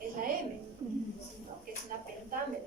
es la M, ¿no? Que es una pentámero.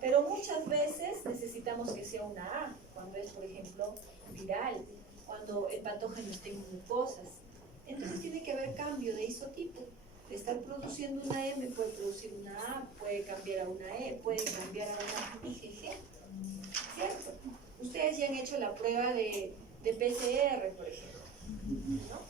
Pero muchas veces necesitamos que sea una A, cuando es, por ejemplo, viral, cuando el patógeno está en mucosas. Entonces tiene que haber cambio de isotipo. De estar produciendo una M puede producir una A, puede cambiar a una E, puede cambiar a una IgG. ¿Cierto? Ustedes ya han hecho la prueba de PCR, por ejemplo, ¿no?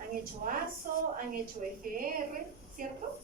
Han hecho ASO, han hecho FR, ¿cierto?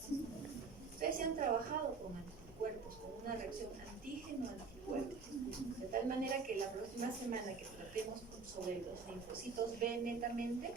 Ustedes ya han trabajado con anticuerpos, con una reacción antígeno-anticuerpos, de tal manera que la próxima semana que tratemos sobre los linfocitos B netamente,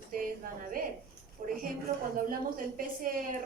ustedes van a ver, por ejemplo, cuando hablamos del PCR,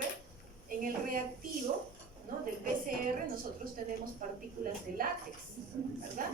en el reactivo, ¿no? Del PCR nosotros tenemos partículas de látex, ¿verdad?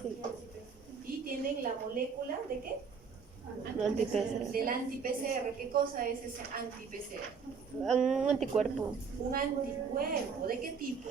Sí. Y tienen la molécula ¿de qué? Anti-PCR. Del anti-PCR. ¿Qué cosa es ese anti-PCR? Un anticuerpo. Un anticuerpo. ¿De qué tipo?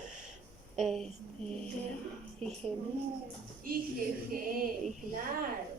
IgG, claro.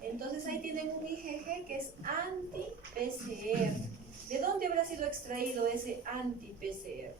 Entonces ahí tienen un IgG que es anti-PCR. ¿De dónde habrá sido extraído ese anti-PCR?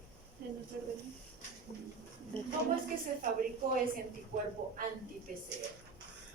¿Cómo es que se fabricó ese anticuerpo anti-PCR?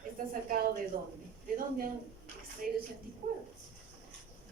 ¿Está sacado de dónde? ¿De dónde han extraído ese anticuerpo?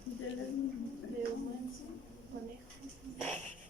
De humanos, conejos.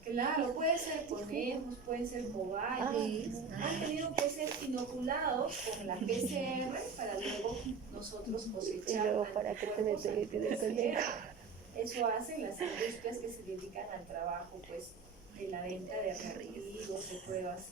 Claro, puede ser conejos, pueden ser cobayos. Han tenido que ser inoculados con la PCR para luego nosotros Y cosechar luego, ¿para qué te anticuerpos metes en el anti-PCR. Eso hacen las industrias que se dedican al trabajo, pues, de la venta de reactivos, de pruebas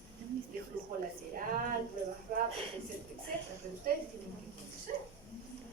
de flujo lateral, pruebas rápidas, etcétera, etcétera. Pero ustedes tienen que conocer.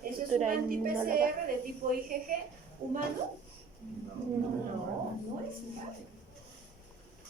¿Eso es un anti-PCR de tipo IgG humano? No es igual.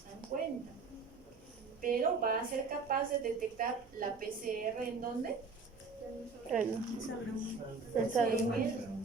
Dan cuenta. Pero va a ser capaz de detectar la PCR en dónde? En el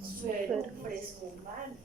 suelo fresco humano.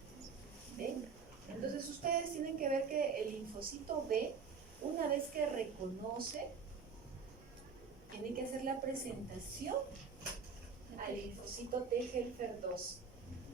¿Ven? Entonces ustedes tienen que ver que el linfocito B, una vez que reconoce, tiene que hacer la presentación al linfocito T helper 2.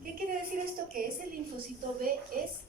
¿Qué quiere decir esto? Que ese linfocito B es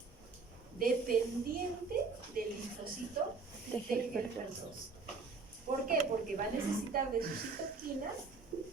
dependiente del linfocito T helper 2. ¿Por qué? Porque va a necesitar de sus citoquinas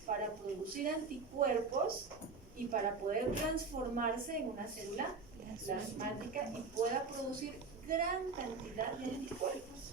para producir anticuerpos y para poder transformarse en una célula plasmática y pueda producir gran cantidad de anticuerpos.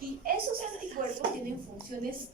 Y esos anticuerpos tienen funciones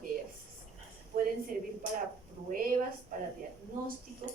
diversas. Pueden servir para pruebas, para diagnóstico.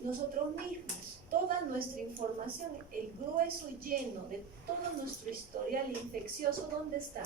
Nosotros mismos, toda nuestra información, el grueso lleno de todo nuestro historial infeccioso, ¿dónde está?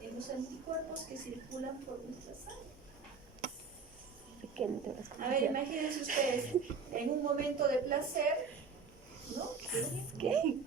En los anticuerpos que circulan por nuestra sangre. A ver, imagínense ustedes, en un momento de placer, ¿no? ¿Qué?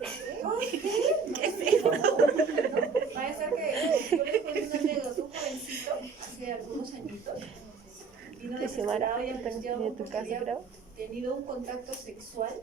Va a ser que yo les cuento una anécdota, un jovencito, hace algunos añitos, vino desesperado y angustiado porque había tenido un contacto sexual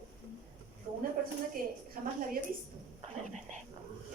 con una persona que jamás la había visto.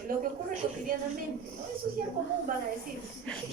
Lo que ocurre cotidianamente, ¿no? Eso es ya común, van a decir.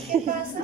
¿Qué pasa?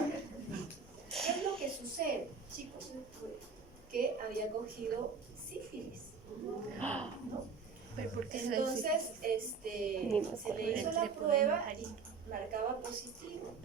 ¿Qué es lo que sucede, chicos? Que había cogido sífilis, ¿no? Entonces, se le hizo la prueba y marcaba positivo.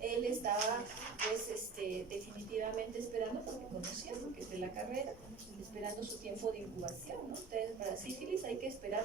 Él estaba, pues, definitivamente esperando, porque conocía, porque es de la carrera, esperando su tiempo de incubación, ¿no? Ustedes, para sífilis hay que esperar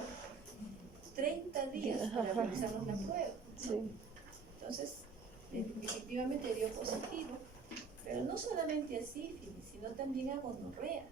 30 días para realizarnos la prueba, ¿no? Entonces, definitivamente dio positivo, pero no solamente a sífilis, sino también a gonorrea.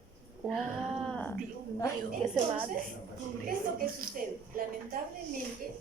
Entonces, ¿qué es lo que sucede? Lamentablemente,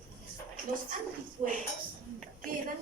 los anticuerpos quedan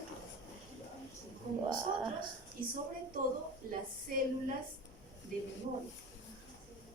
con nosotros y sobre todo las células de memoria.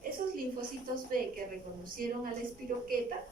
Esos linfocitos B que reconocieron a la espiroqueta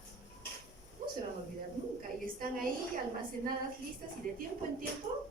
no se van a olvidar nunca y están ahí almacenadas, listas, y de tiempo en tiempo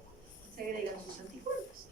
se agregan sus anticuerpos.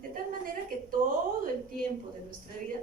De tal manera que todo el tiempo de nuestra vida,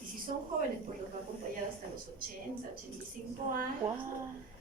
y si son jóvenes, pues los va a acompañar hasta los 80, 85 años,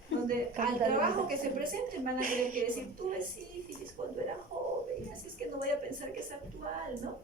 donde al trabajo que se presenten van a tener que decir, tuve sífilis cuando era joven, así es que no voy a pensar que es actual, ¿no?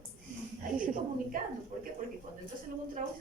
Hay que ir comunicando. ¿Por qué? Porque cuando entras en algún trabajo,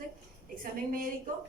examen médico,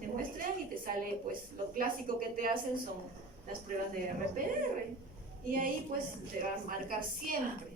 te muestran y te sale, pues, lo clásico que te hacen son las pruebas de RPR. Y ahí, pues, te va a marcar siempre.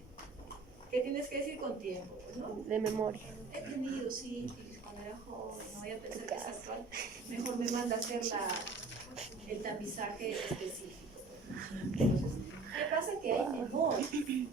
¿Qué tienes que decir con tiempo? Pues, ¿no? De memoria. He tenido sífilis cuando era joven, no voy a pensar que es actual. Mejor me manda a hacer el tamizaje específico. Entonces, ¿qué pasa? Que hay memoria.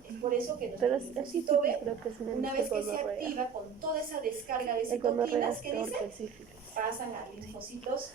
Es por eso que Pero nuestro el sífilis linfocito B, creo que es menos una vez que se gonorrea. activa con toda esa descarga de El gonorrea citoquinas, es ¿qué peor dice? que el sífilis. Pasan a linfocitos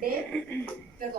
B,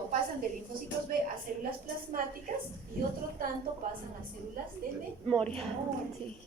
pasan de linfocitos B a células plasmáticas y otro tanto pasan a células de Memoria. memoria. Sí.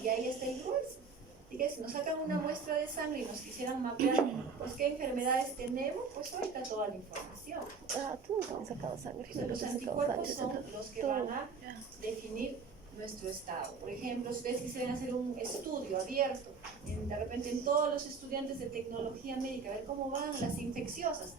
Y ahí está el grueso. Así que si nos sacan una muestra de sangre y nos quisieran mapear, pues qué enfermedades tenemos, pues ahí está toda la información. Tú nunca me has sacado sangre. Entonces, los anticuerpos son los que van a definir nuestro estado. Por ejemplo, si ustedes quisieran hacer un estudio abierto, de repente en todos los estudiantes de tecnología médica, a ver cómo van las infecciosas.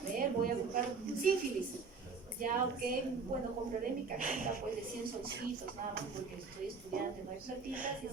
A ver, voy a buscar sífilis. ya, ok, bueno, compraré mi cajita pues de 100 solcitos, nada más porque estoy estudiante, no hay platitas, así es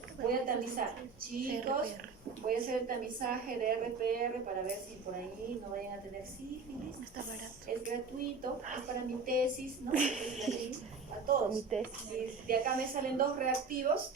que voy a tamizar. Chicos, voy a hacer el tamizaje de RPR para ver si por ahí no vayan a tener sífilis. Está barato. Es gratuito, es para mi tesis, ¿no? Es a todos. Mi tesis. Si de acá me salen 2 reactivos,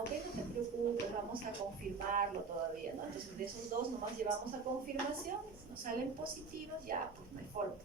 ok, no te preocupes, vamos a confirmarlo todavía, ¿no? Entonces de esos 2 nomás llevamos a confirmación, si nos salen positivos, ya, pues mejor.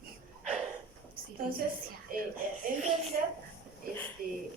Entonces, en realidad,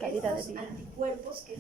Calidad de estos vida. anticuerpos que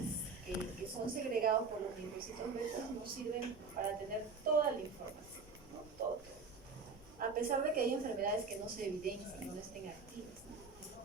son segregados por los linfocitos betas nos sirven para tener toda la información, ¿no? Todo. A pesar de que hay enfermedades que no se evidencian, no estén activas, ¿no?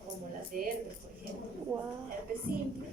Como las de herpes, por ejemplo. Wow. Herpes simple,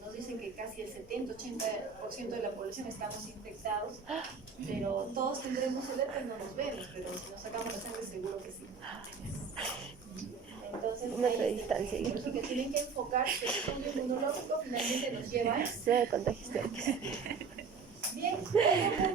nos dicen que casi el 70-80% de la población estamos infectados, pero todos tendremos el herpes, no nos vemos, pero si nos sacamos la sangre seguro que sí. Entonces, Un metro de distancia. lo que tienen que enfocarse el estudio inmunológico finalmente nos lleva a eso. 9 contagios herpes. Bien, otro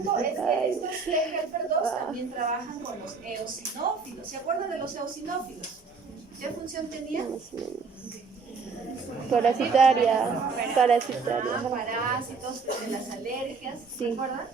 punto es que estos T-helper 2 también trabajan con los eosinófilos. ¿Se acuerdan de los eosinófilos? ¿Qué función tenían? Parasitaria. Parásitos, de las alergias, ¿se Sí. acuerdan?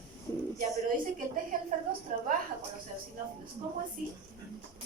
Ya, pero dice que el T-helper 2 trabaja con los eosinófilos. ¿Cómo así?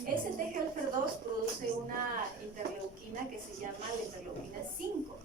Ese T-helper 2 produce una interleuquina que se llama la interleuquina 5.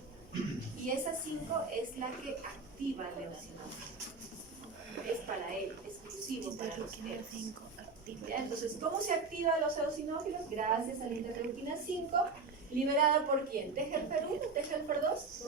Y esa 5 es la que activa el eosinófilo. Es para él, exclusivo para los herpes. ¿Ya? Entonces, ¿cómo se activa los eosinófilos? Gracias a la interleuquina 5, liberada por quién? ¿T-helper 1? ¿T-helper 2?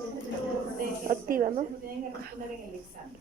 Activa, ¿no? Eso tienen que responder en el examen.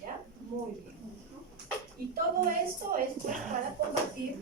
¿Ya? Muy bien. Y todo esto es pues para combatir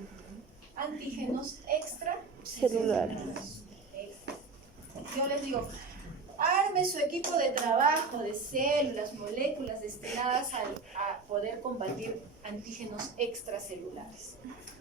antígenos extracelulares. Yo les digo, arme su equipo de trabajo de células, moléculas destinadas a poder combatir antígenos extracelulares.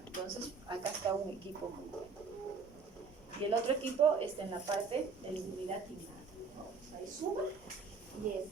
Entonces, acá está un equipo muy bueno. Y el otro equipo está en la parte de la inmunidad innata, ¿no? Ahí suma y es.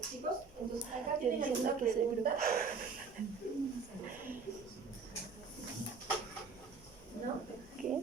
Chicos, entonces acá tienen alguna pregunta. ¿No? ¿Qué?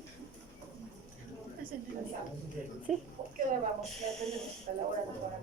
Sí. ¿Qué hora vamos? Ya tenemos hasta la hora de ahora.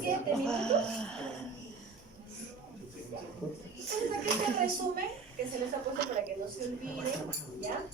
7 minutos. Entonces aquí está el resumen que se les ha puesto para que no se olviden, ¿ya?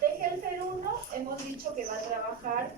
T-helper 1 hemos dicho que va a trabajar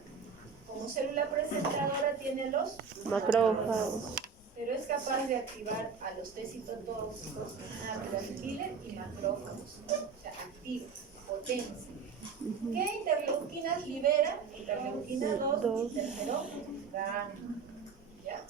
como célula presentadora, tiene los Macrófagos. pero es capaz de activar a los T citotóxicos, natural killer y macrófagos, o sea, activa, potencia. ¿Qué interleuquinas libera? Interleuquina 2, interferón gamma. ¿Ya?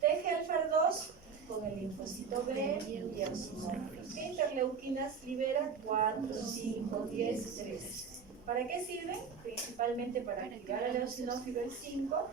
T-helper 2 con el linfocito B y eosinófilos. ¿Qué interleuquinas libera? 4, 5, 10, 13. ¿Para qué sirven? Principalmente para activar el eosinófilo el 5,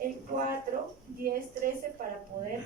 el 4, 10, 13 para poder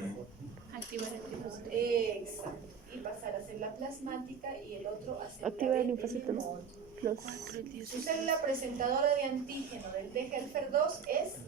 Activar el linfocito. exacto, y pasar a ser la plasmática y el otro a ser Activa la el linfocito, ¿no? Los Su célula presentadora de antígeno del T-helper 2 es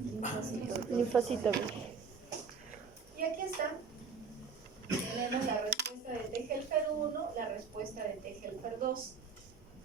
linfocitos. y aquí está. Tenemos la respuesta de T-helper 1, la respuesta de T-helper 2.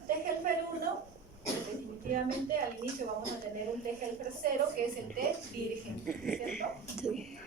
T-helper 1, definitivamente al inicio vamos a tener un T-helper 0, que es el T virgen, ¿cierto? Sí.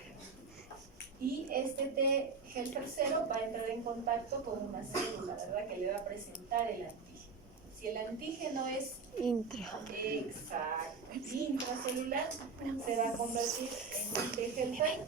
Y este T-helper 0 va a entrar en contacto con una célula, ¿verdad? Que le va a presentar el antígeno. Si el antígeno es Intra. exacto, intracelular, se va a convertir en un T-helper.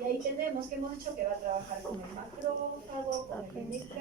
Y ahí tenemos que hemos dicho que va a trabajar con el macrófago, con el NK,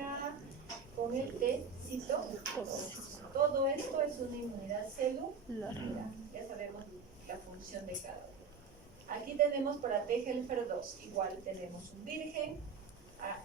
con el T citotóxico. Todo esto es una inmunidad celular. Ya sabemos la función de cada uno. Aquí tenemos para T-helper 2, igual tenemos un virgen,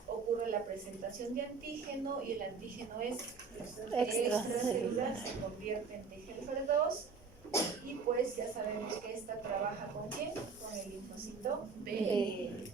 ocurre la presentación de antígeno y el antígeno es extracelular, se convierte en T-helper 2 y pues ya sabemos que esta trabaja con quién, con el linfocito B,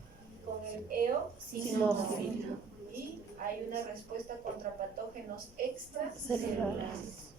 con el eosinófilo y hay una respuesta contra patógenos extracelulares.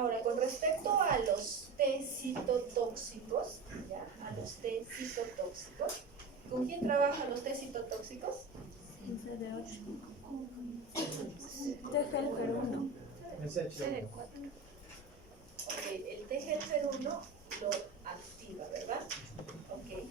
Ahora, con respecto a los té citotóxicos, ¿ya? A los té citotóxicos, ¿con quién trabajan los té citotóxicos? TGL-1. Ok, el TGL-1 lo activa, ¿verdad? Ok.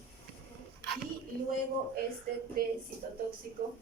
Y luego este té citotóxico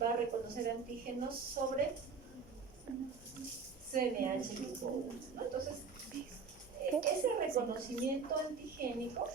va a reconocer antígenos sobre CNH tipo 1, ¿no? Entonces, ese reconocimiento antigénico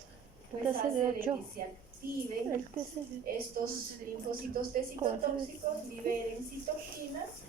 pues hace de que se activen estos linfocitos T citotóxicos, liberen citoquinas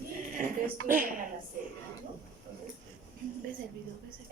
y destruyen a las células, ¿no? Entonces,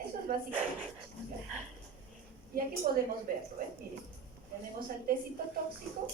eso es básicamente. Y aquí podemos verlo, ¿eh? Miren, tenemos al T citotóxico,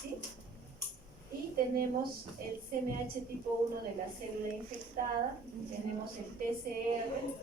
¿sí? Y tenemos el CMH tipo 1 de la célula infectada, tenemos el TCR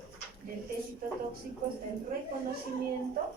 del T citotóxico, está el reconocimiento.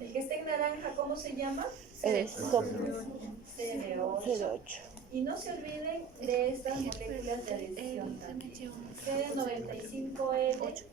El que está en naranja, ¿cómo se llama? CD8. Y no se olviden de estas moléculas de adhesión también. CD95L,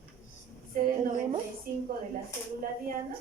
CD95 de la célula diana.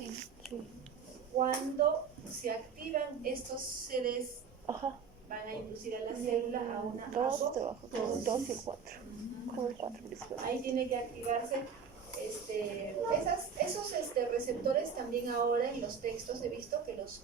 Cuando se activan estos CDs, van a inducir a la célula a una Dos y cuatro. Ahí tiene que activarse esos receptores. También ahora en los textos he visto que los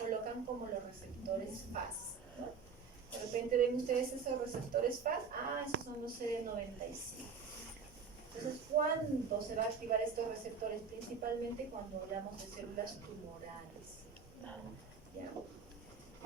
colocan como los receptores FAS, ¿no? De repente ven ustedes esos receptores FAS, esos son los CD95. Entonces, ¿cuándo se va a activar estos receptores? Principalmente cuando hablamos de células tumorales, ¿ya?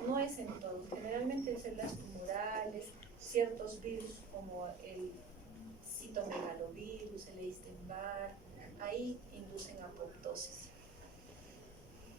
No es en todos, generalmente en células tumorales, ciertos virus como el citomegalovirus, el Epstein-Barr, ahí inducen apoptosis.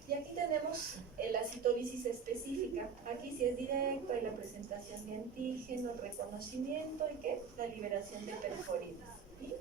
Y aquí tenemos la citólisis específica. Aquí sí es directo, hay la presentación de antígenos, reconocimiento y ¿qué? La liberación de perforinas. Y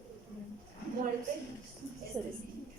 muerte específica,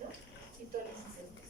¿no? Citólisis específica.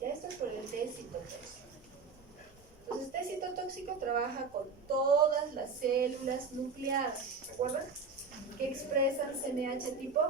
Ya esto es por el té citotóxico. Entonces, este citotóxico trabaja con todas las células nucleadas, ¿recuerdan? Que expresan CNH tipo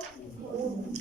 1,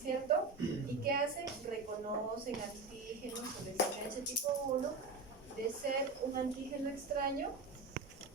¿cierto? ¿Y qué hacen? Reconocen antígenos sobre CNH tipo 1. De ser un antígeno extraño,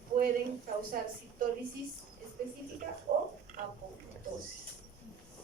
pueden causar citólisis específica o apoptosis,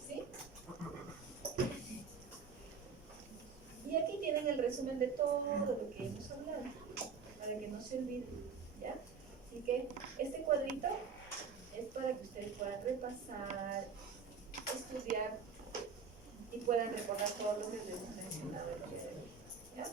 ¿sí? Y aquí tienen el resumen de todo lo que hemos hablado, para que no se olviden, ¿ya? Así que este cuadrito es para que ustedes puedan repasar, estudiar y puedan recordar todo lo que les hemos mencionado el día de hoy, ¿ya?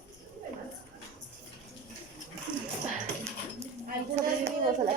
¿Alguna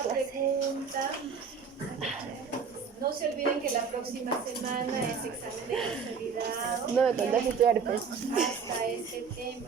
pregunta? No se olviden que la próxima semana es examen de consolidado. No me contaste tu herpes. Hasta ese tema.